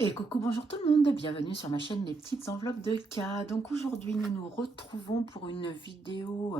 Et coucou, bonjour tout le monde, bienvenue sur ma chaîne Les Petites Enveloppes de K. Donc aujourd'hui nous nous retrouvons pour une vidéo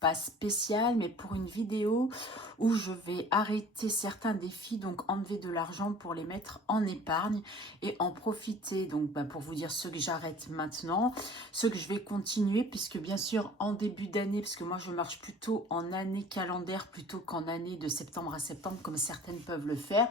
pas spéciale, mais pour une vidéo où je vais arrêter certains défis, donc enlever de l'argent pour les mettre en épargne et en profiter. Donc pour vous dire ceux que j'arrête maintenant, ceux que je vais continuer, puisque bien sûr en début d'année, parce que moi je marche plutôt en année calendaire plutôt qu'en année de septembre à septembre comme certaines peuvent le faire.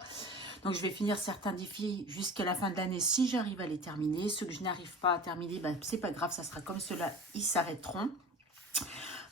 Donc je vais finir certains défis jusqu'à la fin de l'année si j'arrive à les terminer. Ceux que je n'arrive pas à terminer, c'est pas grave, ça sera comme cela, ils s'arrêteront.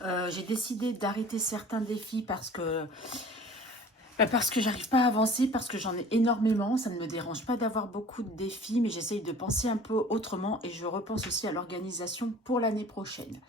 J'ai décidé d'arrêter certains défis parce que j'arrive pas à avancer, parce que j'en ai énormément. Ça ne me dérange pas d'avoir beaucoup de défis, mais j'essaye de penser un peu autrement et je repense aussi à l'organisation pour l'année prochaine.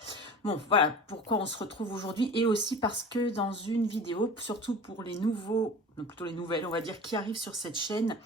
Bon, voilà pourquoi on se retrouve aujourd'hui et aussi parce que dans une vidéo, surtout pour les nouveaux, plutôt les nouvelles, on va dire, qui arrivent sur cette chaîne,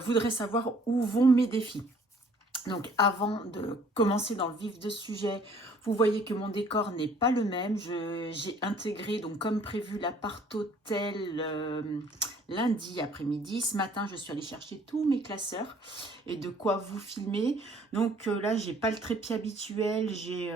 voudrais savoir où vont mes défis. Donc avant de commencer dans le vif du sujet, vous voyez que mon décor n'est pas le même. J'ai intégré donc comme prévu l'appart-hôtel lundi après-midi. Ce matin, je suis allée chercher tous mes classeurs et de quoi vous filmer. Donc là, j'ai pas le trépied habituel, j'ai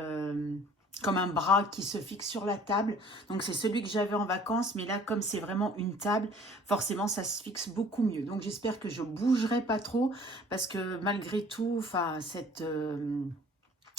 comme un bras qui se fixe sur la table. Donc c'est celui que j'avais en vacances, mais là comme c'est vraiment une table, forcément ça se fixe beaucoup mieux. Donc j'espère que je bougerai pas trop parce que malgré tout, enfin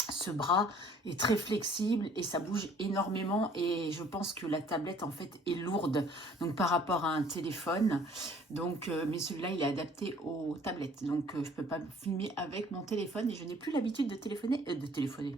ce bras est très flexible et ça bouge énormément et je pense que la tablette en fait est lourde donc par rapport à un téléphone donc mais celui-là il est adapté aux tablettes donc je peux pas filmer avec mon téléphone et je n'ai plus l'habitude de téléphoner,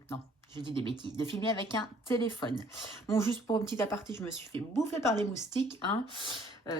non, je dis des bêtises, de filmer avec un téléphone. Bon, juste pour un petit aparté, je me suis fait bouffer par les moustiques, hein.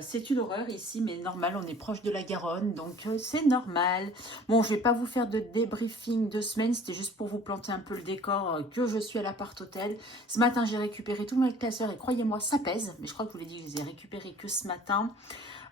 C'est une horreur ici, mais normal, on est proche de la Garonne, donc c'est normal. Bon, je vais pas vous faire de débriefing de semaine, c'était juste pour vous planter un peu le décor que je suis à l'appart-hôtel. Ce matin, j'ai récupéré tous mes classeurs et croyez-moi, ça pèse, mais je crois que je vous l'ai dit, je les ai récupérés que ce matin.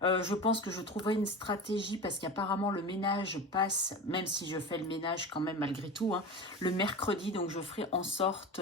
Je pense que je trouverai une stratégie parce qu'apparemment le ménage passe, même si je fais le ménage quand même malgré tout, hein, le mercredi, donc je ferai en sorte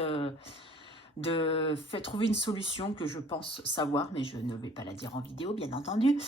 de trouver une solution que je pense savoir, mais je ne vais pas la dire en vidéo, bien entendu,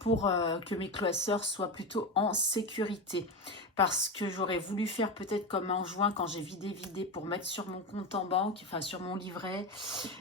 pour que mes classeurs soient plutôt en sécurité. Parce que j'aurais voulu faire peut-être comme en juin, quand j'ai vidé pour mettre sur mon compte en banque, enfin sur mon livret,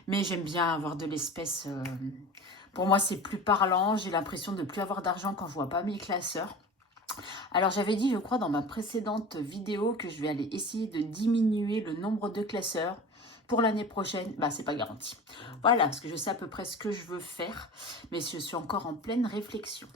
mais j'aime bien avoir de l'espèce. Pour moi, c'est plus parlant. J'ai l'impression de ne plus avoir d'argent quand je vois pas mes classeurs. Alors j'avais dit, je crois, dans ma précédente vidéo que je vais aller essayer de diminuer le nombre de classeurs pour l'année prochaine. Bah, c'est pas garanti. Voilà, parce que je sais à peu près ce que je veux faire, mais je suis encore en pleine réflexion.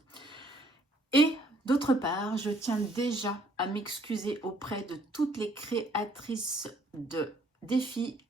Et d'autre part, je tiens déjà à m'excuser auprès de toutes les créatrices de défis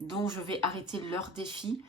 dont je vais arrêter leurs défis.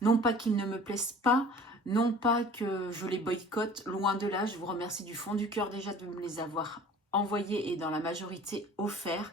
Non pas qu'ils ne me plaisent pas, non pas que je les boycotte, loin de là. Je vous remercie du fond du cœur déjà de me les avoir envoyés et dans la majorité offerts.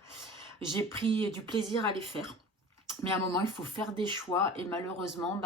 J'ai pris du plaisir à les faire. Mais à un moment, il faut faire des choix et malheureusement,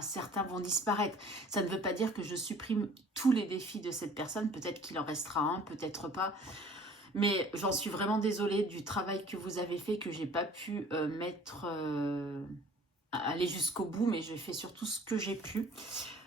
certains vont disparaître. Ça ne veut pas dire que je supprime tous les défis de cette personne. Peut-être qu'il en restera un, peut-être pas. Mais j'en suis vraiment désolée du travail que vous avez fait, que j'ai pas pu aller jusqu'au bout, mais j'ai fait surtout ce que j'ai pu.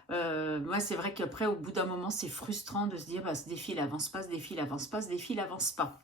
Moi, c'est vrai qu'après, au bout d'un moment, c'est frustrant de se dire ce défi, il avance pas, ce défi, il avance pas, ce défi, il avance pas.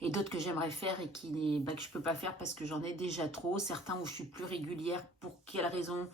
Et d'autres que j'aimerais faire et que je peux pas faire parce que j'en ai déjà trop. Certains où je suis plus régulière, pour quelle raison,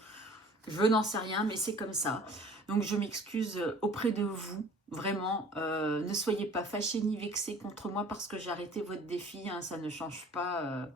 je n'en sais rien, mais c'est comme ça. Donc, je m'excuse auprès de vous. Vraiment, ne soyez pas fâchés ni vexés contre moi parce que j'ai arrêté votre défi. Hein, ça ne change pas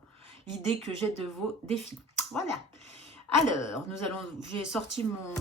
l'idée que j'ai de vos défis. Voilà. Alors, j'ai sorti mon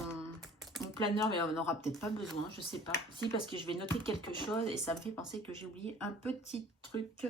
planeur, mais on n'aura peut-être pas besoin, je sais pas. Si, parce que je vais noter quelque chose et ça me fait penser que j'ai oublié un petit truc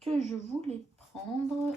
que je voulais prendre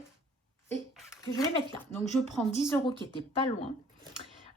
et que je vais mettre là. Donc, je prends 10 € qui était pas loin.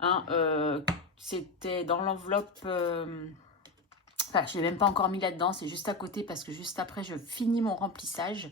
Hein, c'était dans l'enveloppe... Enfin, je ne l'ai même pas encore mis là-dedans, c'est juste à côté parce que juste après, je finis mon remplissage.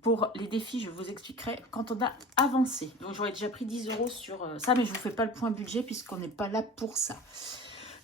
Pour les défis, je vous expliquerai quand on a avancé. Donc, j'aurais déjà pris 10 € sur ça, mais je ne vous fais pas le point budget puisqu'on n'est pas là pour ça.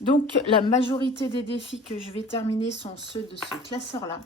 Donc, la majorité des défis que je vais terminer sont ceux de ce classeur-là.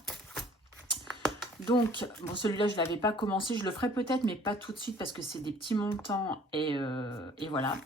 Donc, bon, celui-là, je ne l'avais pas commencé. Je le ferai peut-être, mais pas tout de suite parce que c'est des petits montants et voilà.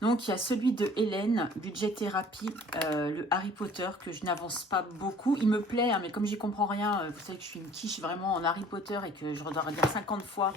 Donc, il y a celui de Hélène, Budget Thérapie, le Harry Potter, que je n'avance pas beaucoup. Il me plaît, hein, mais comme j'y comprends rien, vous savez que je suis une quiche vraiment en Harry Potter et que je dois relire 50 fois.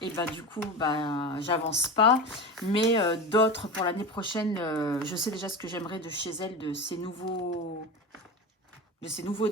Et bah du coup, bah, j'avance pas. Mais d'autres pour l'année prochaine, je sais déjà ce que j'aimerais de chez elle, de ces nouveaux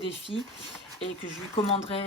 défis. Et que je lui commanderai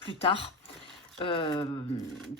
plus tard.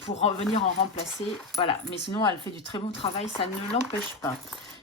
Pour venir en remplacer, voilà, mais sinon elle fait du très bon travail, ça ne l'empêche pas.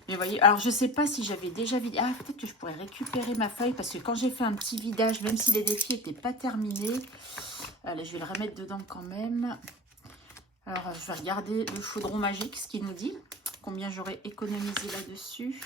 Mais vous voyez, alors je sais pas si j'avais déjà vidé, ah peut-être que je pourrais récupérer ma feuille, parce que quand j'ai fait un petit vidage, même si les défis n'étaient pas terminés, allez, je vais le remettre dedans quand même. Alors je vais regarder le chaudron magique, ce qu'il nous dit, combien j'aurais économisé là-dessus.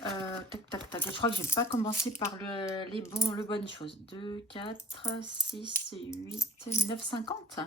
Tac, tac, tac. Et je crois que j'ai pas commencé par les bonnes choses. 2, 4, 6, 8, 9,50.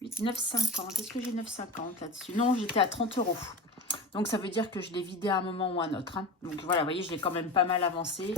8, 9,50. Est-ce que j'ai 9,50 là-dessus? Non, j'étais à 30 €. Donc, ça veut dire que je l'ai vidé à un moment ou à un autre. Hein. Donc, voilà, vous voyez, je l'ai quand même pas mal avancé.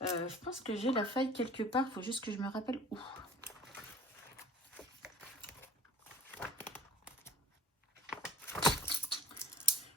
Je pense que j'ai la faille quelque part. Il faut juste que je me rappelle où.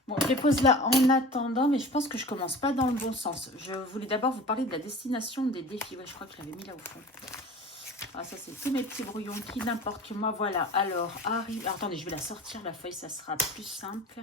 Bon, je les pose là en attendant, mais je pense que je commence pas dans le bon sens. Je voulais d'abord vous parler de la destination des défis. Ouais, je crois que je l'avais mis là au fond. Ah, ça, c'est tous mes petits brouillons qui n'importe que moi. Voilà, alors, Harry... Alors, attendez, je vais la sortir, la feuille, ça sera plus simple.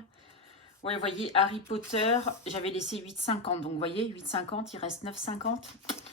Ouais, vous voyez, Harry Potter, j'avais laissé 8,50. Donc, vous voyez, 8,50, il reste 9,50.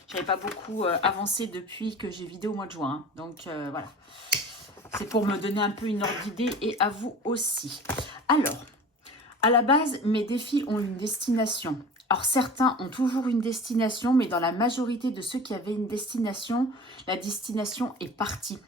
J'avais pas beaucoup avancé depuis que j'ai vidé au mois de juin. Hein. Donc, voilà. C'est pour me donner un peu une ordre d'idée et à vous aussi. Alors... À la base, mes défis ont une destination. Alors, certains ont toujours une destination, mais dans la majorité de ceux qui avaient une destination, la destination est partie.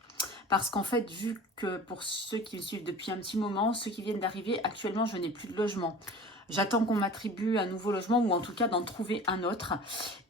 Parce qu'en fait, vu que pour ceux qui me suivent depuis un petit moment, ceux qui viennent d'arriver, actuellement, je n'ai plus de logement. J'attends qu'on m'attribue un nouveau logement ou en tout cas d'en trouver un autre.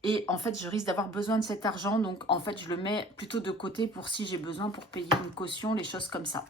Et en fait, je risque d'avoir besoin de cet argent. Donc, en fait, je le mets plutôt de côté pour si j'ai besoin pour payer une caution, les choses comme ça.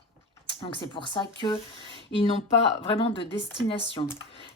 Donc, c'est pour ça qu'ils n'ont pas vraiment de destination.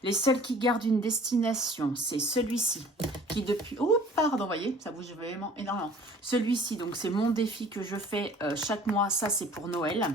Les seuls qui gardent une destination, c'est celui-ci. Qui depuis... Oh, pardon, vous voyez, ça bouge vraiment énormément. Celui-ci, donc c'est mon défi que je fais chaque mois. Ça, c'est pour Noël.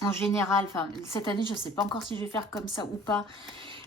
En général, enfin, cette année, je ne sais pas encore si je vais faire comme ça ou pas.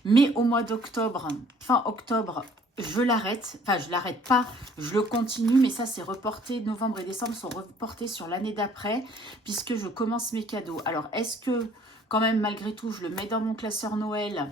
Mais au mois d'octobre, fin octobre, je l'arrête. Enfin, je ne l'arrête pas, je le continue. Mais ça, c'est reporté. Novembre et décembre sont reportés sur l'année d'après, puisque je commence mes cadeaux. Alors, est-ce que, quand même, malgré tout, je le mets dans mon classeur Noël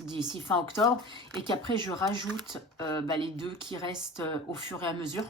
d'ici fin octobre et qu'après, je rajoute les deux qui restent au fur et à mesure.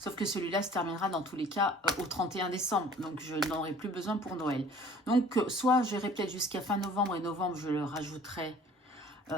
Sauf que celui-là se terminera dans tous les cas au 31 décembre. Donc, je n'en aurai plus besoin pour Noël. Donc, soit j'irai peut-être jusqu'à fin novembre et novembre, je le rajouterai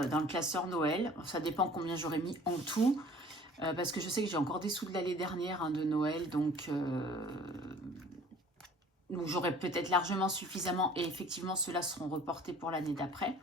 dans le classeur Noël. Ça dépend combien j'aurai mis en tout. Parce que je sais que j'ai encore des sous de l'année dernière hein, de Noël. Donc j'aurai peut-être largement suffisamment. Et effectivement, ceux-là seront reportés pour l'année d'après.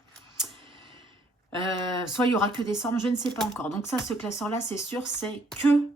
Soit il n'y aura que décembre, je ne sais pas encore. Donc ça, ce classeur-là, c'est sûr, c'est que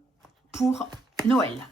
pour Noël.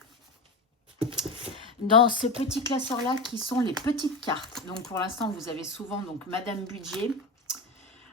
Dans ce petit classeur-là, qui sont les petites cartes. Donc pour l'instant, vous avez souvent donc Madame Budget.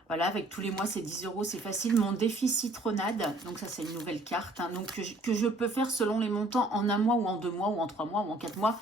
Voilà, avec tous les mois, c'est 10 €, c'est facile. Mon défi citronnade, donc ça, c'est une nouvelle carte. Hein, donc que je peux faire selon les montants en un mois ou en 2 mois ou en 3 mois ou en 4 mois.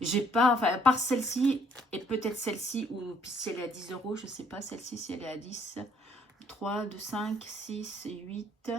J'ai pas, enfin, à part celle-ci et peut-être celle-ci, ou si elle est à 10 €, je sais pas, celle-ci, si elle est à 10, 3, 2, 5, 6, 8...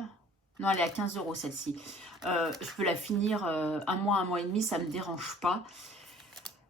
Non, elle est à 15 € celle-ci. Je peux la finir un mois et demi, ça ne me dérange pas.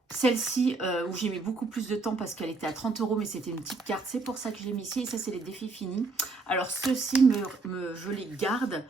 Celle-ci, où j'ai mis beaucoup plus de temps parce qu'elle était à 30 €, mais c'était une petite carte. C'est pour ça que je l'ai mis ici. Et ça, c'est les défis finis. Alors, ceux-ci, je les garde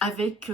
avec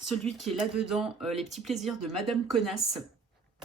celui qui est là-dedans, les petits plaisirs de Madame Connasse,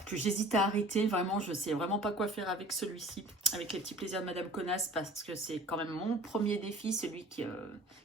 que j'hésite à arrêter. Vraiment, je ne sais vraiment pas quoi faire avec celui-ci, avec les petits plaisirs de Madame Connasse, parce que c'est quand même mon premier défi, celui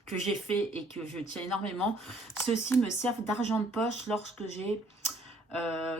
que j'ai fait et que je tiens énormément. Ceux-ci me servent d'argent de poche lorsque j'ai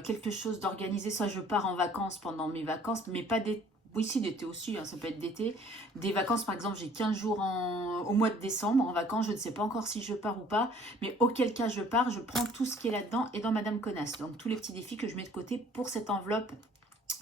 quelque chose d'organisé. Soit je pars en vacances pendant mes vacances, mais pas d'été. Oui, si, d'été aussi, hein, ça peut être d'été. Des vacances, par exemple, j'ai 15 jours au mois de décembre en vacances. Je ne sais pas encore si je pars ou pas. Mais auquel cas je pars, je prends tout ce qui est là-dedans et dans Madame Connasse. Donc, tous les petits défis que je mets de côté pour cette enveloppe,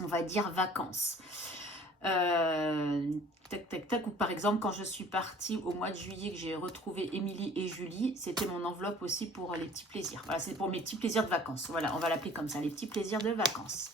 on va dire vacances. Tac, tac, tac. Ou par exemple, quand je suis partie au mois de juillet, que j'ai retrouvé Émilie et Julie, c'était mon enveloppe aussi pour les petits plaisirs. Voilà, c'est pour mes petits plaisirs de vacances. Voilà, on va l'appeler comme ça, les petits plaisirs de vacances.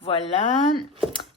Voilà.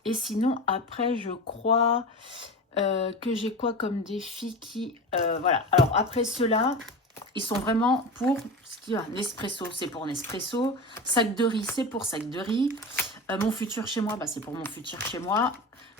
Et sinon, après, je crois que j'ai quoi comme défi qui... voilà. Alors, après ceux-là, ils sont vraiment pour ce qu'il y a. Nespresso, c'est pour Nespresso. Sac de riz, c'est pour sac de riz. Mon futur chez moi, bah, c'est pour mon futur chez moi.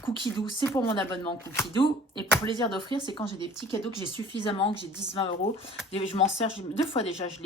Cookidoo, c'est pour mon abonnement Cookidoo. Et pour plaisir d'offrir, c'est quand j'ai des petits cadeaux que j'ai suffisamment, que j'ai 10-20 euros. Et je m'en sers, deux fois déjà, je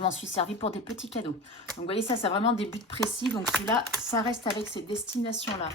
m'en suis servi pour des petits cadeaux. Donc, vous voyez, ça a vraiment des buts précis. Donc, celui-là, ça reste avec ces destinations-là.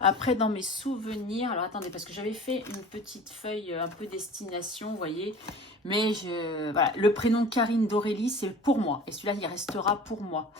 Après, dans mes souvenirs... Alors, attendez, parce que j'avais fait une petite feuille un peu destination, vous voyez. Mais, voilà, le prénom Karine d'Aurélie, c'est pour moi. Et celui-là, il restera pour moi.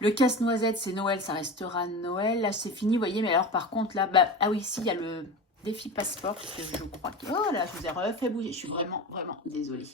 Le casse-noisette, c'est Noël, ça restera Noël. Là, c'est fini, vous voyez. Mais alors, par contre, là... Bah, ah oui, si, il y a le défi passeport. Je crois que... Oh là, je vous ai refait bouger. Je suis vraiment, vraiment désolée.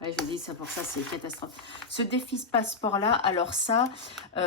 Ouais, je vous dis, ça pour ça, c'est catastrophe. Ce défi ce passeport-là, alors ça,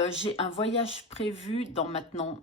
j'ai un voyage prévu dans maintenant,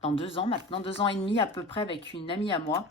dans 2 ans maintenant, 2 ans et demi à peu près avec une amie à moi.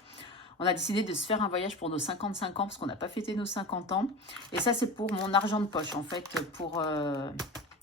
On a décidé de se faire un voyage pour nos 55 ans parce qu'on n'a pas fêté nos 50 ans. Et ça, c'est pour mon argent de poche, en fait, pour...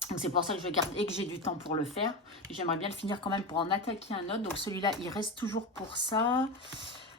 Donc c'est pour ça que je garde et que j'ai du temps pour le faire. J'aimerais bien le finir quand même pour en attaquer un autre. Donc celui-là, il reste toujours pour ça.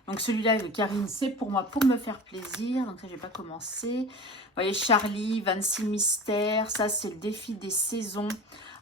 Donc celui-là, Karine, c'est pour moi, pour me faire plaisir. Donc ça, je n'ai pas commencé. Vous voyez, Charlie, 26 mystères. Ça, c'est le défi des saisons.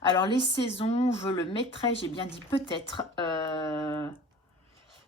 Alors les saisons, je le mettrai, j'ai bien dit peut-être.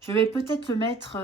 Je vais peut-être le mettre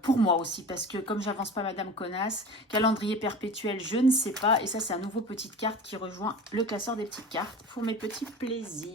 pour moi aussi. Parce que comme j'avance pas Madame Connasse, calendrier perpétuel, je ne sais pas. Et ça, c'est un nouveau petite carte qui rejoint le classeur des petites cartes pour mes petits plaisirs.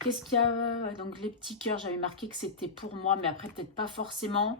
Qu'est-ce qu'il y a? Donc les petits cœurs, j'avais marqué que c'était pour moi, mais après peut-être pas forcément.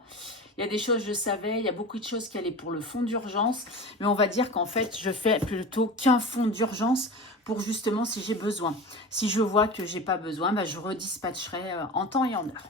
Il y a des choses, je savais, il y a beaucoup de choses qui allaient pour le fonds d'urgence. Mais on va dire qu'en fait, je fais plutôt qu'un fonds d'urgence pour justement si j'ai besoin. Si je vois que j'ai pas besoin, bah, je redispatcherai en temps et en heure.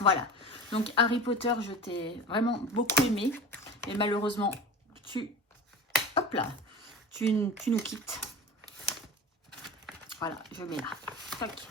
Voilà. Donc Harry Potter, je t'ai vraiment beaucoup aimé. Et malheureusement, hop là, tu nous quittes. Voilà, je mets là. Tac.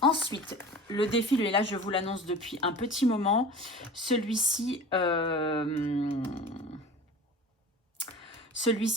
Ensuite, le défi, là, je vous l'annonce depuis un petit moment. Celui-ci,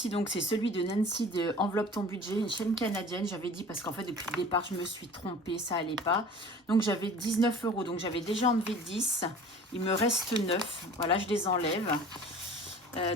donc, c'est celui de Nancy de Enveloppe ton budget, une chaîne canadienne. J'avais dit, parce qu'en fait, depuis le départ, je me suis trompée, ça allait pas. Donc, j'avais 19 euros. Donc, j'avais déjà enlevé 10. Il me reste 9. Voilà, je les enlève.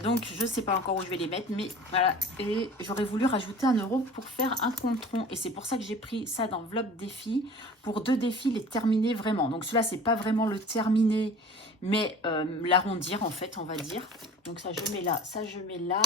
Donc, je ne sais pas encore où je vais les mettre, mais voilà. Et j'aurais voulu rajouter 1 euro pour faire un compte rond. Et c'est pour ça que j'ai pris ça d'enveloppe défi. Pour 2 défis, les terminer vraiment. Donc, cela, c'est pas vraiment le terminer, mais l'arrondir, en fait, on va dire. Donc, ça, je mets là. Ça, je mets là.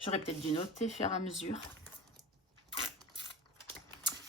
J'aurais peut-être dû noter, faire à mesure.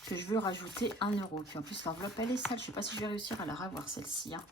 Que je veux rajouter 1 euro. Puis en plus, l'enveloppe, elle est sale. Je ne sais pas si je vais réussir à la revoir, celle-ci. Hein.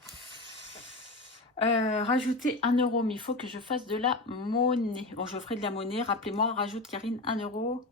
Rajouter 1 euro, mais il faut que je fasse de la monnaie. Bon, je ferai de la monnaie. Rappelez-moi, rajoute Karine 1 euro.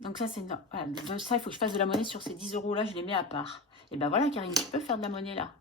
Donc ça, c'est... Voilà, de ça, il faut que je fasse de la monnaie sur ces 10 euros là. Je les mets à part. Et ben voilà, Karine, tu peux faire de la monnaie là.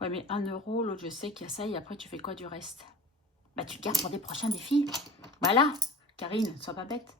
Ouais, mais 1 euro, l'autre, je sais qu'il y a ça. Et après, tu fais quoi du reste? Bah, tu gardes pour des prochains défis. Voilà, Karine, sois pas bête.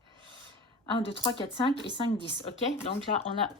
1, 2, 3, 4, 5 et 5, 10. Ok, donc là, on a...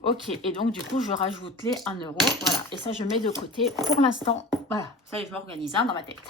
Ok, et donc du coup, je rajoute les 1 euro. Voilà, et ça, je mets de côté pour l'instant. Voilà, ça, je m'organise dans ma tête.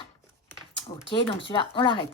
Ok, donc celui-là, on l'arrête.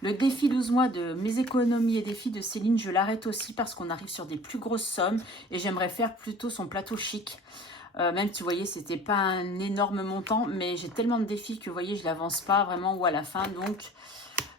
Le défi 12 mois de mes économies et défis de Céline, je l'arrête aussi parce qu'on arrive sur des plus grosses sommes. Et j'aimerais faire plutôt son plateau chic. Même si vous voyez, c'était pas un énorme montant. Mais j'ai tellement de défis que vous voyez, je n'avance pas vraiment ou à la fin. Donc,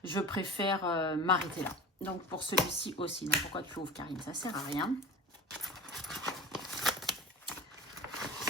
je préfère m'arrêter là. Donc, pour celui-ci aussi. Donc, pourquoi tu ouvres, Karine? Ça sert à rien.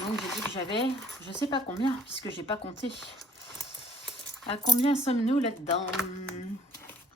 Donc, j'ai dit que j'avais, je sais pas combien, puisque j'ai pas compté. À combien sommes-nous là-dedans?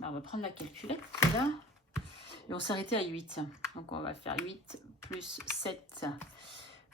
On va prendre la calculette, là. Et on s'arrêtait à 8. Donc, on va faire 8 plus 7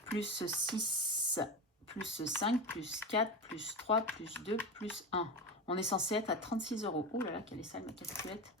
plus 6 plus 5 plus 4 plus 3 plus 2 plus 1. On est censé être à 36 euros. Oh là là, quelle est sale ma calculette.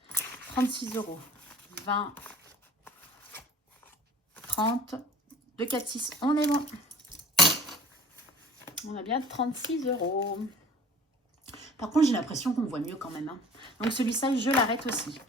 36 euros. 20, 30, 2, 4, 6. On est bon. On a bien 36 euros. Par contre, j'ai l'impression qu'on voit mieux quand même. Hein. Donc, celui-ci, je l'arrête aussi.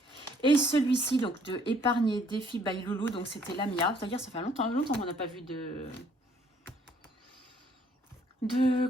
Et celui-ci, donc, de épargner défi by Loulou. Donc, c'était Lamia. C'est-à-dire, ça fait longtemps qu'on n'a pas vu de...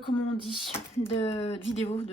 comment on dit, de vidéos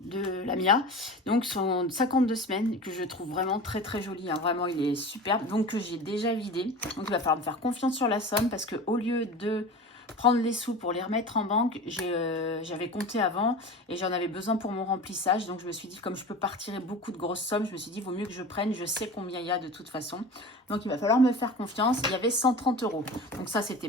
de Lamia. Donc, sont 52 semaines que je trouve vraiment très très joli. Hein. Vraiment, il est superbe. Donc, que j'ai déjà vidé. Donc, il va falloir me faire confiance sur la somme parce que au lieu de prendre les sous pour les remettre en banque, j'avais compté avant et j'en avais besoin pour mon remplissage. Donc, je me suis dit, comme je peux pas retirer beaucoup de grosses sommes, je me suis dit, vaut mieux que je prenne. Je sais combien il y a de toute façon. Donc, il va falloir me faire confiance. Il y avait 130 €. Donc, ça, c'était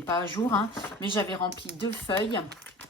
pas à jour. Hein, mais j'avais rempli 2 feuilles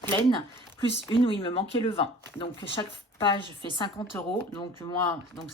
pleines, plus une où il me manquait le 20. Donc, chaque page fait 50 €. Donc, moins, donc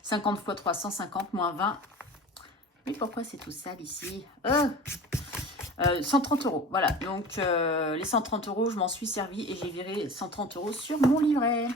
50 fois 350 moins 20. Mais pourquoi c'est tout sale ici 130 €. Voilà, donc les 130 €, je m'en suis servi et j'ai viré 130 € sur mon livret.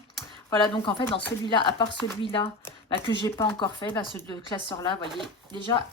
Voilà, donc en fait, dans celui-là, à part celui-là bah, que j'ai pas encore fait, bah, ce deux classeurs-là, vous voyez, déjà,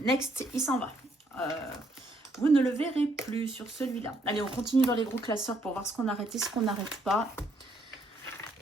next, il s'en va. Vous ne le verrez plus sur celui-là. Allez, on continue dans les gros classeurs pour voir ce qu'on arrête et ce qu'on n'arrête pas.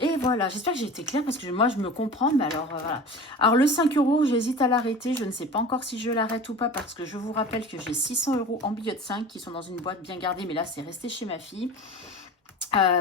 Et voilà, j'espère que j'ai été claire parce que moi, je me comprends. Mais alors, voilà. Alors, le 5 €, j'hésite à l'arrêter. Je ne sais pas encore si je l'arrête ou pas parce que je vous rappelle que j'ai 600 € en billets de 5 qui sont dans une boîte bien gardée. Mais là, c'est resté chez ma fille.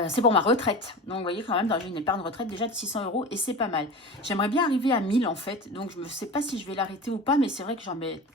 C'est pour ma retraite. Donc, vous voyez, quand même, j'ai une épargne retraite déjà de 600 € et c'est pas mal. J'aimerais bien arriver à 1000 en fait. Donc, je ne sais pas si je vais l'arrêter ou pas, mais c'est vrai que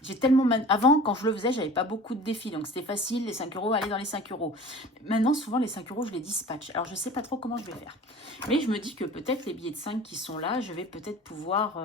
j'ai tellement... Avant, quand je le faisais, j'avais pas beaucoup de défis. Donc, c'était facile, les 5 €, aller dans les 5 €. Maintenant, souvent, les 5 €, je les dispatche. Alors, je ne sais pas trop comment je vais faire. Mais je me dis que peut-être les billets de 5 qui sont là, je vais peut-être pouvoir...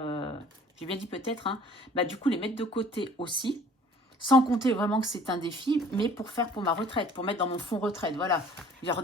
J'ai bien dit peut-être, hein. Bah, du coup, les mettre de côté aussi. Sans compter vraiment que c'est un défi, mais pour faire pour ma retraite, pour mettre dans mon fonds retraite, voilà,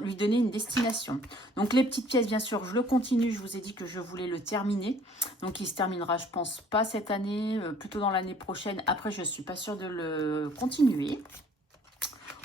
lui donner une destination. Donc les petites pièces, bien sûr, je le continue, je vous ai dit que je voulais le terminer. Donc il se terminera, je pense, pas cette année, plutôt dans l'année prochaine. Après, je ne suis pas sûre de le continuer.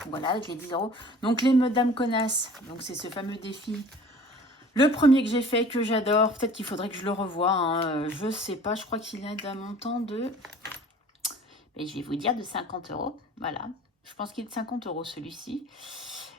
Voilà, avec les 10 €. Donc les Madame Connasse, donc c'est ce fameux défi. Le premier que j'ai fait, que j'adore, peut-être qu'il faudrait que je le revoie, hein, je sais pas, je crois qu'il est d'un montant de... Et je vais vous dire de 50 €. Voilà. Je pense qu'il est de 50 € celui-ci.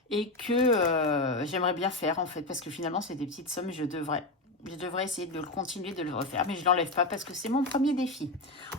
Et que j'aimerais bien faire en fait. Parce que finalement, c'est des petites sommes. Je devrais essayer de le continuer, de le refaire. Mais je ne l'enlève pas parce que c'est mon premier défi.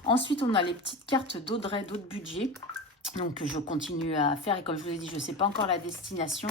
Ensuite, on a les petites cartes d'Audrey, d'autres budgets. Donc, je continue à faire. Et comme je vous ai dit, je ne sais pas encore la destination.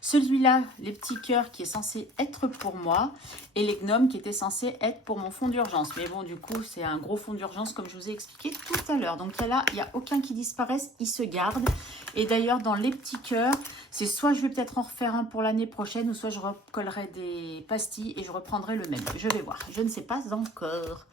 Celui-là, les petits cœurs qui est censé être pour moi. Et les gnomes qui étaient censés être pour mon fonds d'urgence. Mais bon, du coup, c'est un gros fonds d'urgence comme je vous ai expliqué tout à l'heure. Donc là, il n'y a aucun qui disparaisse. Ils se gardent. Et d'ailleurs, dans les petits cœurs, c'est soit je vais peut-être en refaire un pour l'année prochaine. Ou soit je recollerai des pastilles et je reprendrai le même. Je vais voir. Je ne sais pas encore.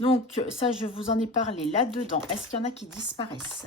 Donc, ça, je vous en ai parlé là-dedans. Est-ce qu'il y en a qui disparaissent ?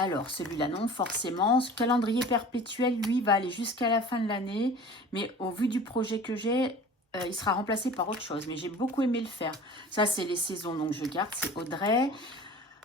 Alors, celui-là, non, forcément. Ce calendrier perpétuel, lui, va aller jusqu'à la fin de l'année. Mais au vu du projet que j'ai, il sera remplacé par autre chose. Mais j'ai beaucoup aimé le faire. Ça, c'est les saisons, donc je garde. C'est Audrey.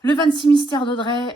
Le 26 mystères d'Audrey,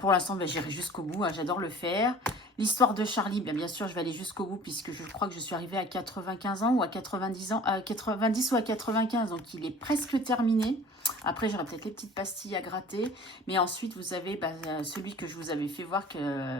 pour l'instant, j'irai jusqu'au bout. Hein, j'adore le faire. L'histoire de Charlie, bien sûr, je vais aller jusqu'au bout puisque je crois que je suis arrivée à 95 ans ou à 90 ans. 90 ou à 95, donc il est presque terminé. Après, j'aurai peut-être les petites pastilles à gratter. Mais ensuite, vous avez celui que je vous avais fait voir que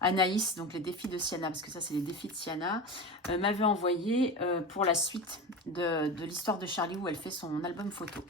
Anaïs, donc les défis de Siana, parce que ça, c'est les défis de Siana, m'avait envoyé pour la suite de l'histoire de Charlie où elle fait son album photo.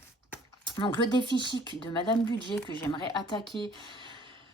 Donc, le défi chic de Madame Budget que j'aimerais attaquer,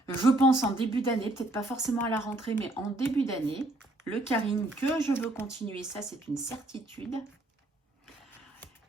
je pense en début d'année, peut-être pas forcément à la rentrée, mais en début d'année. Le Karine que je veux continuer, ça, c'est une certitude.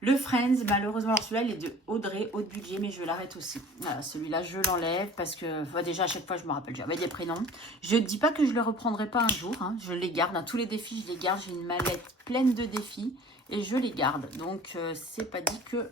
Le Friends, malheureusement, alors celui-là, il est de Audrey, haut de budget, mais je l'arrête aussi. Voilà, celui-là, je l'enlève parce que déjà, à chaque fois, je me rappelle jamais des prénoms. Je ne dis pas que je ne le reprendrai pas un jour. Hein, je les garde. Hein, tous les défis, je les garde. J'ai une mallette pleine de défis et je les garde. Donc, c'est pas dit que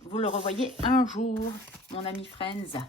vous le revoyez un jour, mon ami Friends.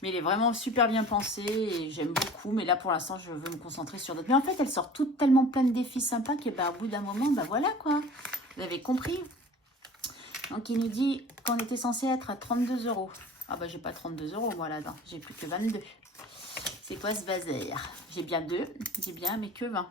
Mais il est vraiment super bien pensé et j'aime beaucoup. Mais là, pour l'instant, je veux me concentrer sur d'autres. Mais en fait, elles sortent toutes tellement plein de défis sympas que au bout d'un moment, voilà quoi. Vous avez compris. Donc, il nous dit qu'on était censé être à 32 €. Ah bah, j'ai pas 32 € moi là-dedans. J'ai plus que 22. C'est quoi ce bazar? J'ai bien 2, j'ai bien, mais que 20.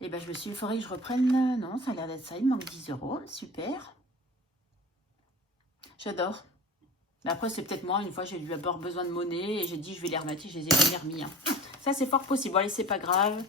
Et ben, je me suis dit, il faudrait que je reprenne. Non, ça a l'air d'être ça. Il me manque 10 €. Super. J'adore. Mais après, c'est peut-être moi. Une fois, j'ai dû avoir besoin de monnaie et j'ai dit, je vais les remettre. Je les ai jamais remis. Hein. Ça, c'est fort possible. Bon, allez, c'est pas grave.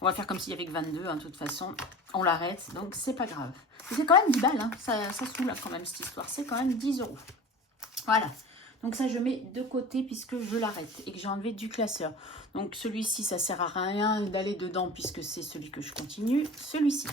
On va faire comme s'il y avait que 22, hein, de toute façon. On l'arrête, donc c'est pas grave. C'est quand même 10 balles, hein. Ça saoule hein, quand même cette histoire. C'est quand même 10 €. Voilà. Donc ça, je mets de côté puisque je l'arrête et que j'ai enlevé du classeur. Donc celui-ci, ça sert à rien d'aller dedans puisque c'est celui que je continue. Celui-ci.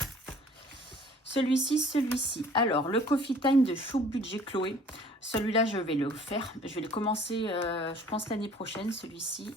Celui-ci. Alors, le Coffee Time de Chou Budget Chloé. Celui-là, je vais le faire. Je vais le commencer, je pense, l'année prochaine. Celui-ci,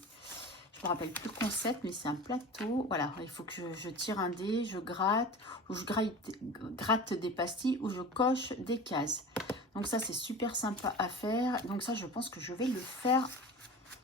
je me rappelle plus le concept, mais c'est un plateau. Voilà, il faut que je tire un dé, je gratte, ou je gratte des pastilles, ou je coche des cases. Donc ça, c'est super sympa à faire. Donc ça, je pense que je vais le faire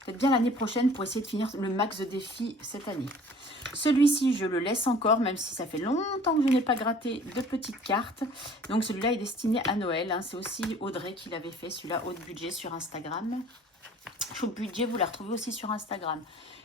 peut-être bien l'année prochaine pour essayer de finir le max de défis cette année. Celui-ci, je le laisse encore, même si ça fait longtemps que je n'ai pas gratté de petites cartes. Donc celui-là est destiné à Noël. Hein. C'est aussi Audrey qui l'avait fait, celui-là, haut budget sur Instagram. Chou budget, vous la retrouvez aussi sur Instagram.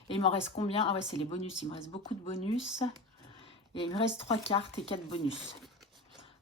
Et il m'en reste combien? Ah ouais, c'est les bonus. Il me reste beaucoup de bonus. Et il me reste 3 cartes et 4 bonus.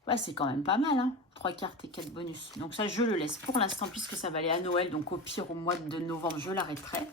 Ouais, c'est quand même pas mal, hein. 3 cartes et 4 bonus. Donc ça, je le laisse pour l'instant, puisque ça va aller à Noël. Donc au pire, au mois de novembre, je l'arrêterai.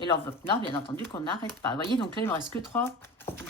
Et l'enveloppe noire, bien entendu, qu'on n'arrête pas. Vous voyez, donc là, il ne me reste que 3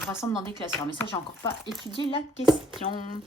rassembles dans des classeurs. Mais ça, j'ai encore pas étudié la question.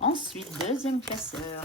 Ensuite, deuxième classeur.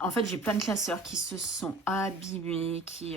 En fait, j'ai plein de classeurs qui se sont abîmés, qui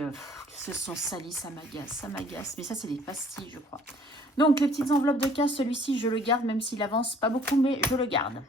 se sont salis. Ça m'agace. Mais ça, c'est des pastilles, je crois. Donc, les petites enveloppes de casse, celui-ci, je le garde, même s'il avance pas beaucoup, mais je le garde.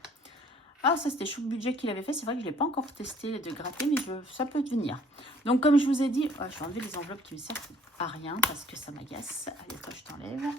Ah, ça, c'était Chou Budget qui l'avait fait. C'est vrai que je ne l'ai pas encore testé de gratter, mais ça peut devenir. Donc, comme je vous ai dit, je vais enlever les enveloppes qui me servent à rien parce que ça m'agace. Allez, toi, je t'enlève.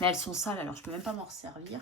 Mais elles sont sales, alors je ne peux même pas m'en servir.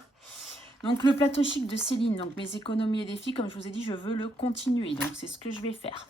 Donc, le plateau chic de Céline. Donc, mes économies et défis, comme je vous ai dit, je veux le continuer. Donc, c'est ce que je vais faire.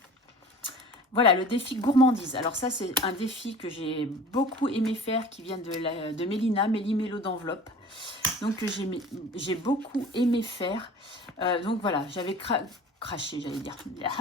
Voilà, le défi gourmandise. Alors ça, c'est un défi que j'ai beaucoup aimé faire, qui vient de Mélina, Méli-Mélo d'enveloppe. Donc, j'ai beaucoup aimé faire. Donc, voilà, j'avais craché, j'allais dire,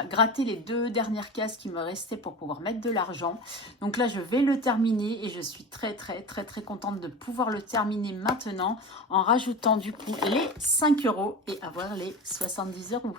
gratté les 2 dernières cases qui me restaient pour pouvoir mettre de l'argent. Donc là, je vais le terminer et je suis très contente de pouvoir le terminer maintenant en rajoutant du coup les 5 € et avoir les 70 €.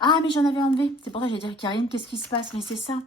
Ah, mais j'en avais enlevé. C'est pour ça que j'ai dit, Karine, qu'est-ce qui se passe? Mais c'est ça.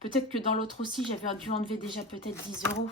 Peut-être que dans l'autre aussi, j'avais dû enlever déjà peut-être 10 €.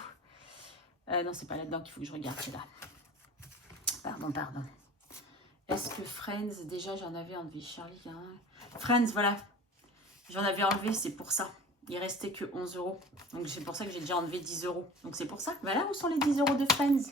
Non, c'est pas là-dedans qu'il faut que je regarde, c'est là. Pardon. Est-ce que Friends, déjà j'en avais enlevé, Charlie, hein. Friends, voilà. J'en avais enlevé, c'est pour ça. Il restait que 11 €. Donc c'est pour ça que j'ai déjà enlevé 10 €. Donc c'est pour ça. Voilà, où sont les 10 € de Friends?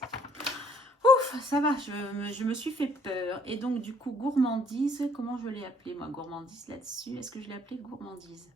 Ouf, ça va, je me suis fait peur. Et donc du coup, gourmandise, comment je l'ai appelé moi, gourmandise là-dessus? Est-ce que je l'ai appelé gourmandise?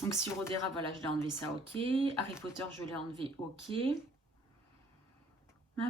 Donc sirop d'érable, voilà, je l'ai enlevé, ça, ok. Harry Potter, je l'ai enlevé, ok.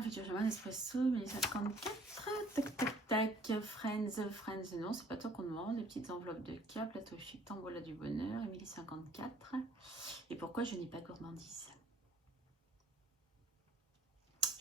Futur Jaman, Espresso, 1054, tac. Friends, non, c'est pas toi qu'on demande. Les petites enveloppes de cas, plateau chic, tambola du bonheur, Émilie 54. Et pourquoi je n'ai pas gourmandise?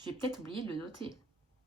J'ai peut-être oublié de le noter.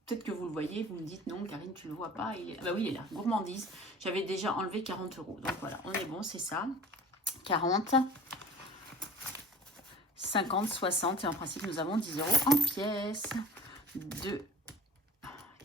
Peut-être que vous le voyez, vous me dites non, Karine, tu le vois pas. Bah oui, il est là, gourmandise. J'avais déjà enlevé 40 €. Donc voilà, on est bon, c'est ça. 40, 50, 60. Et en principe, nous avons 10 € en pièces. 2,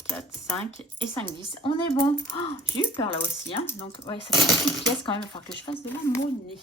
4, 5 et 5, 10. On est bon. Oh, j'ai eu peur là aussi. Hein. Donc, ouais, ça fait une petite pièce quand même. Il va falloir que je fasse de la monnaie.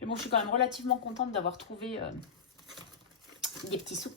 Mais bon, je suis quand même relativement contente d'avoir trouvé des petits sous.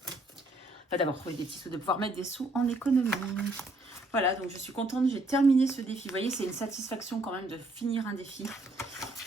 Enfin, d'avoir trouvé des petits sous, de pouvoir mettre des sous en économie. Voilà, donc je suis contente. J'ai terminé ce défi. Vous voyez, c'est une satisfaction quand même de finir un défi.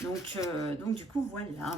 Donc du coup, voilà.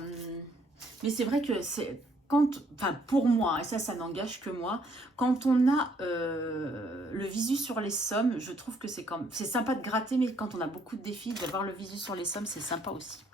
Mais c'est vrai que c'est... Enfin, pour moi, et ça n'engage que moi, quand on a le visu sur les sommes, je trouve que c'est sympa de gratter, mais quand on a beaucoup de défis, d'avoir le visu sur les sommes, c'est sympa aussi.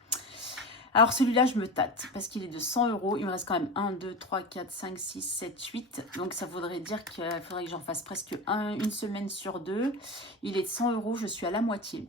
Alors celui-là, je me tâte, parce qu'il est de 100 €. Il me reste quand même 1, 2, 3, 4, 5, 6, 7, 8. Donc ça voudrait dire qu'il faudrait que j'en fasse presque une semaine sur 2. Il est de 100 €, je suis à la moitié.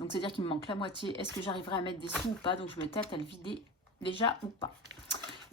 Donc c'est-à-dire qu'il me manque la moitié. Est-ce que j'arriverai à mettre des sous ou pas? Donc je me tâte à le vider déjà ou pas.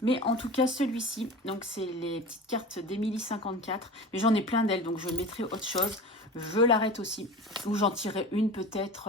Mais en tout cas, celui-ci, donc c'est les petites cartes d'Émilie 54. Mais j'en ai plein d'elles, donc je mettrai autre chose. Je l'arrête aussi. Ou j'en tirerai une peut-être...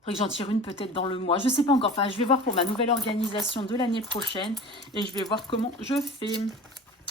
faudrait que j'en tire une peut-être dans le mois. Je ne sais pas encore. Enfin, je vais voir pour ma nouvelle organisation de l'année prochaine. Et je vais voir comment je fais.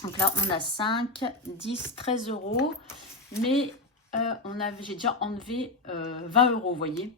Donc là, on a 5, 10, 13 €. Mais j'ai déjà enlevé 20 €, vous voyez.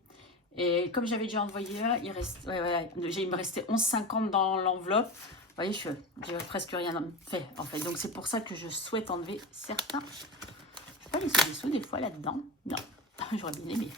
Et comme j'avais déjà envoyé là, il me restait 11,50 dans l'enveloppe. Vous voyez, je n'ai presque rien fait en fait. Donc c'est pour ça que je souhaite enlever certains. Je ne peux pas laisser des sous des fois là-dedans. Non, j'aurais bien aimé.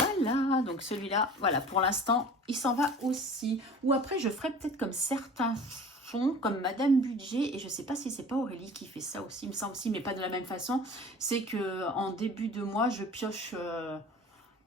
Voilà, donc celui-là, voilà, pour l'instant, il s'en va aussi. Ou après, je ferai peut-être comme certains font, comme Madame Budget, et je ne sais pas si c'est pas Aurélie qui fait ça aussi, il me semble aussi, mais pas de la même façon. C'est que en début de mois, je pioche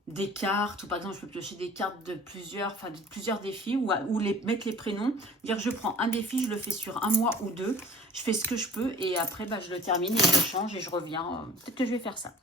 des cartes, ou par exemple, je peux piocher des cartes de plusieurs, enfin de plusieurs défis, ou mettre les prénoms, dire je prends un défi, je le fais sur un mois ou deux, je fais ce que je peux, et après, bah, je le termine, et je change, et je reviens. Peut-être que je vais faire ça.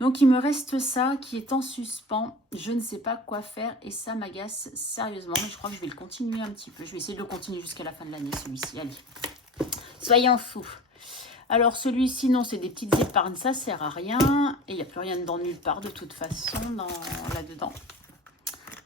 Donc, il me reste ça qui est en suspens. Je ne sais pas quoi faire et ça m'agace sérieusement. Mais je crois que je vais le continuer un petit peu. Je vais essayer de le continuer jusqu'à la fin de l'année, celui-ci. Allez, soyons fous. Alors, celui-ci, non, c'est des petites épargnes. Ça sert à rien. Et il n'y a plus rien dedans nulle part, de toute façon, là-dedans.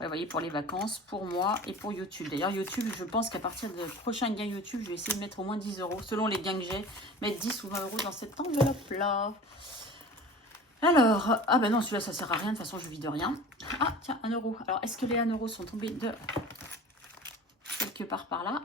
Ouais, vous voyez, pour les vacances, pour moi et pour YouTube. D'ailleurs, YouTube, je pense qu'à partir du prochain gain YouTube, je vais essayer de mettre au moins 10 €. Selon les gains que j'ai, mettre 10 ou 20 € dans cette enveloppe-là. Alors, ah ben non, celui-là, ça sert à rien. De toute façon, je vis de rien. Ah, tiens, 1 €. Alors, est-ce que les 1 € sont tombés de quelque part par là?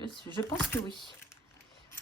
Je pense que oui.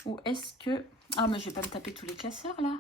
Ou est-ce que... Ah, mais je vais pas me taper tous les classeurs, là.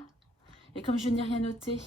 Et comme je n'ai rien noté...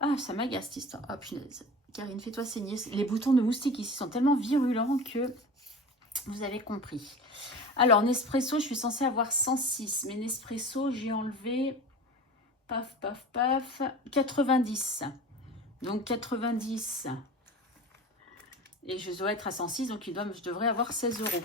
Ah, ça m'agace, cette histoire. Ah, punaise. Karine, fais-toi saigner. Les boutons de moustique ici sont tellement virulents que... Vous avez compris. Alors, Nespresso, je suis censée avoir 106. Mais Nespresso, j'ai enlevé... Paf, paf, paf. 90. Donc 90. Et je dois être à 106. Donc je devrais avoir 16 €.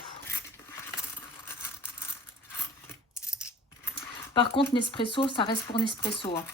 Par contre, Nespresso, ça reste pour Nespresso. Hein.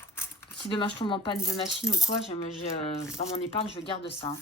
Si demain je tombe en panne de machine ou quoi, dans mon épargne, je garde ça. Hein.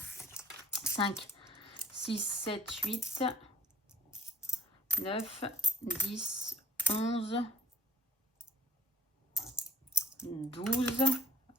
5, 6, 7, 8, 9, 10, 11... 12,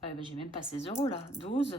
ben, j'ai même pas 16 € là, 12.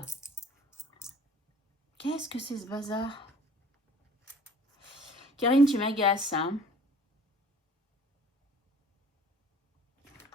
Qu'est-ce que c'est ce bazar? Karine, tu m'agaces, hein?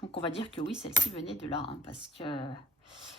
Donc on va dire que oui, celle-ci venait de là, hein, parce que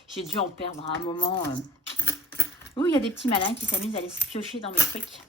j'ai dû en perdre à un moment. Où il y a des petits malins qui s'amusent à aller se piocher dans mes trucs.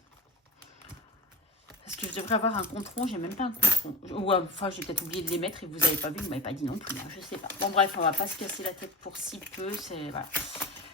Parce que je devrais avoir un compte rond, j'ai même pas un compte rond. Ou enfin, j'ai peut-être oublié de les mettre et vous n'avez pas vu, vous m'avez pas dit non plus, hein, je sais pas. Bon bref, on va pas se casser la tête pour si peu, c'est voilà.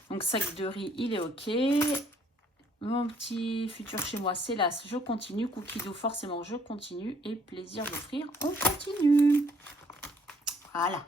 Donc sac de riz, il est ok. Mon petit futur chez moi, c'est là, je continue. Cookie doux, forcément, je continue. Et plaisir d'offrir, on continue. Voilà.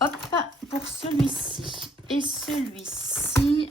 Hop, pour celui-ci. Et celui-ci...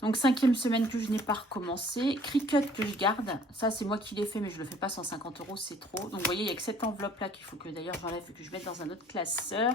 Donc, 5e semaine que je n'ai pas recommencé. Cricut que je garde. Ça, c'est moi qui l'ai fait, mais je ne le fais pas 150 €, c'est trop. Donc, vous voyez, il n'y a que cette enveloppe-là qu'il faut que, d'ailleurs, j'enlève et que je mette dans un autre classeur.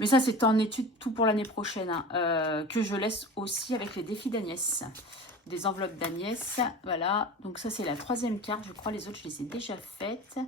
Mais ça, c'est en étude tout pour l'année prochaine. Hein, que je laisse aussi avec les défis d'Agnès. Des enveloppes d'Agnès. Voilà. Donc, ça, c'est la 3e carte. Je crois les autres, je les ai déjà faites.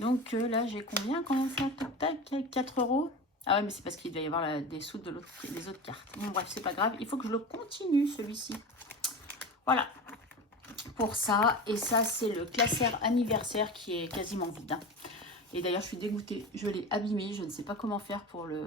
Donc, là, j'ai combien quand même fait? Tac, 4 €. Ah ouais, mais c'est parce qu'il doit y avoir des sous des autres cartes. Bon, bref, c'est pas grave. Il faut que je le continue, celui-ci. Voilà. Pour ça. Et ça, c'est le classeur anniversaire qui est quasiment vide. Hein. Et d'ailleurs, je suis dégoûtée. Je l'ai abîmé. Je ne sais pas comment faire pour le...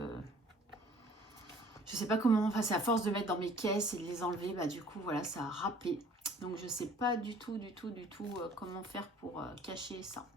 Je sais pas comment... Enfin, c'est à force de mettre dans mes caisses et de les enlever. Bah, du coup, voilà, ça a râpé. Donc, je sais pas du tout comment faire pour cacher ça.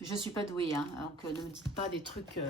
Je suis pas douée. Hein, donc, ne me dites pas des trucs...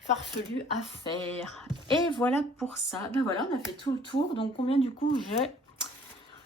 farfelu à faire. Et voilà pour ça. Ben voilà, on a fait tout le tour. Donc combien du coup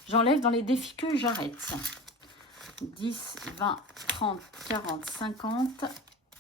j'enlève dans les défis que j'arrête? 10, 20, 30, 40, 50,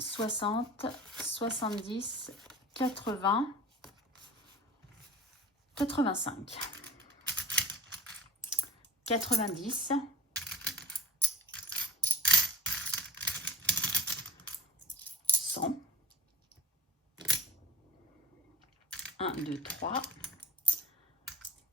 60, 70, 80, 85, 90, 100, 1, 2, 3,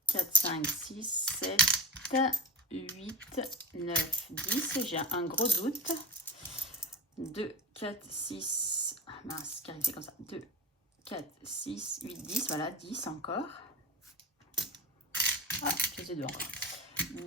4, 5, 6, 7, 8, 9, 10. J'ai un gros doute. 2, 4, 6. Mince, qui arrivait comme ça. 2, 4, 6, 8, 10. Voilà, 10 encore. Ah, j'ai 2 encore.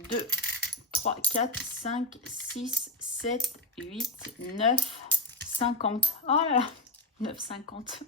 2, 3, 4, 5, 6, 7, 8, 9, 50. Oh là là, 9, 50.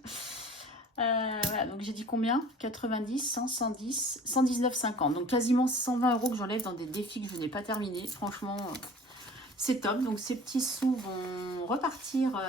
Voilà, donc j'ai dit combien? 90, 100, 110, 119, 50. Donc quasiment 120 € que j'enlève dans des défis que je n'ai pas terminés. Franchement, c'est top. Donc ces petits sous vont repartir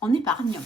en épargne.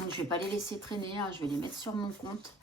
Donc, je ne vais pas les laisser traîner, hein, je vais les mettre sur mon compte.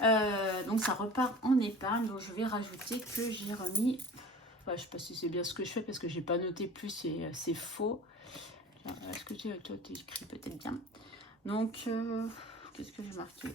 Donc, ça repart en épargne. Donc, je vais rajouter que j'ai remis... Enfin, je ne sais pas si c'est bien ce que je fais parce que je n'ai pas noté plus, c'est faux. Est-ce que toi, tu écris peut-être bien? Donc, qu'est-ce que j'ai marqué?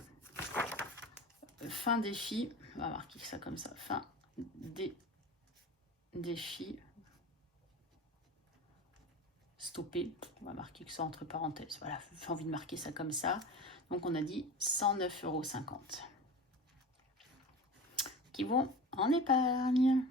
Fin défi. On va marquer ça comme ça. Fin des défis. Stopper. On va marquer que ça entre parenthèses. Voilà, j'ai envie de marquer ça comme ça. Donc, on a dit 109,50 € qui vont en épargne.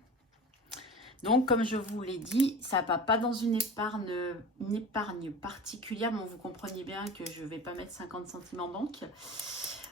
Donc, comme je vous l'ai dit, ça ne va pas dans une épargne particulière. Bon, vous comprenez bien que je ne vais pas mettre 50 centimes en banque.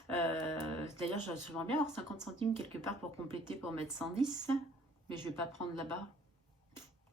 D'ailleurs, j'aimerais bien avoir 50 centimes quelque part pour compléter, pour mettre 110. Mais je ne vais pas prendre là-bas.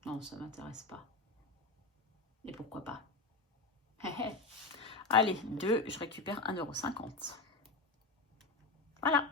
Non, ça ne m'intéresse pas. Et pourquoi pas? Allez, 2, je récupère 1,50 €. Voilà.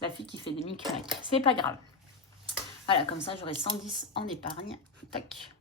La fille qui fait des micmacs. C'est pas grave. Voilà, comme ça, j'aurai 110 en épargne. Tac.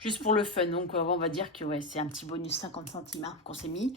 Juste pour le fun. Donc, on va dire que ouais, c'est un petit bonus 50 centimes hein, qu'on s'est mis.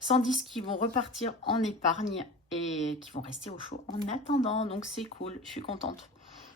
110 qui vont repartir en épargne et qui vont rester au chaud en attendant. Donc, c'est cool. Je suis contente.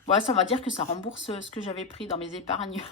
Ouais, ça va dire que ça rembourse ce que j'avais pris dans mes épargnes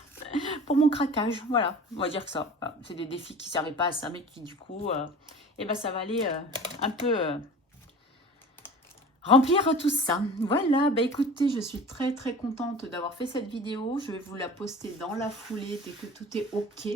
pour mon craquage. Voilà, on va dire que ça. Voilà. C'est des défis qui ne servaient pas à ça, mais qui du coup, ça va aller un peu remplir tout ça. Voilà, bah écoutez, je suis très très contente d'avoir fait cette vidéo. Je vais vous la poster dans la foulée dès que tout est OK.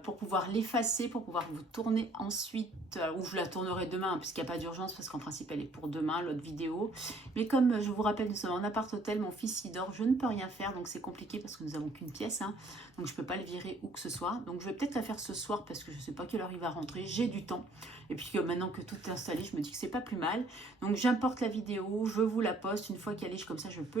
Pour pouvoir l'effacer, pour pouvoir vous tourner ensuite, ou je la tournerai demain, puisqu'il n'y a pas d'urgence, parce qu'en principe elle est pour demain, l'autre vidéo. Mais comme je vous rappelle, nous sommes en appart-hôtel, mon fils il dort, je ne peux rien faire, donc c'est compliqué parce que nous n'avons qu'une pièce, hein, donc je ne peux pas le virer où que ce soit. Donc je vais peut-être la faire ce soir, parce que je ne sais pas quelle heure il va rentrer, j'ai du temps. Et puis maintenant que tout est installé, je me dis que c'est pas plus mal. Donc j'importe la vidéo, je vous la poste, une fois qu'elle est comme ça, je peux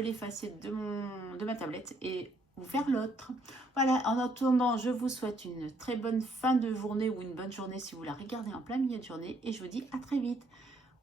l'effacer de ma tablette et vous faire l'autre. Voilà, en attendant, je vous souhaite une très bonne fin de journée ou une bonne journée si vous la regardez en plein milieu de journée et je vous dis à très vite.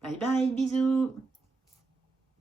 Bye bye, bisous.